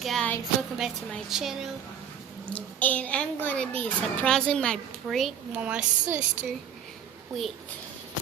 guys, welcome back to my channel, and I'm going to be surprising my sister with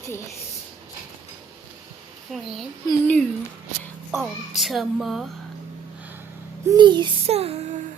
this brand new Altima Nissan.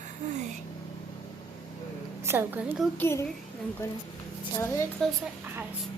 So I'm going to go get her, and I'm going to tell her to close her eyes.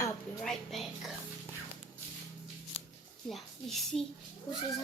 I'll be right back. Now, you see what is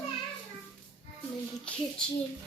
in the kitchen?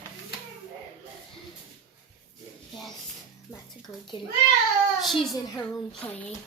Yes, I'm about to go get her. She's in her room playing.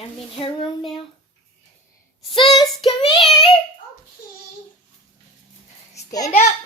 I'm in her room now. Sis, come here! Okay. Stand up.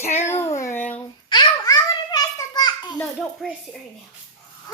Turn around. I want to press the button. No, don't press it right now.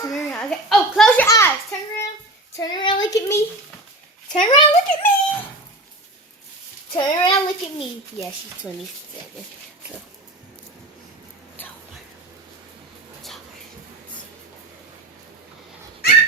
Turn around. Okay. Oh, close your eyes. Turn around. Turn around, look at me. Turn around, look at me. Turn around, look at me. Yeah, she's 27. So,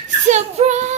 surprise!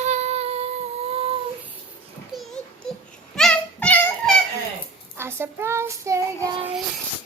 I surprised her, guys.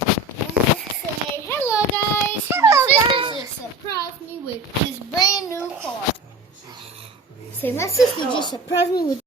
Say hello, guys. My sister just surprised me with this brand new car. Say, my sister just surprised me with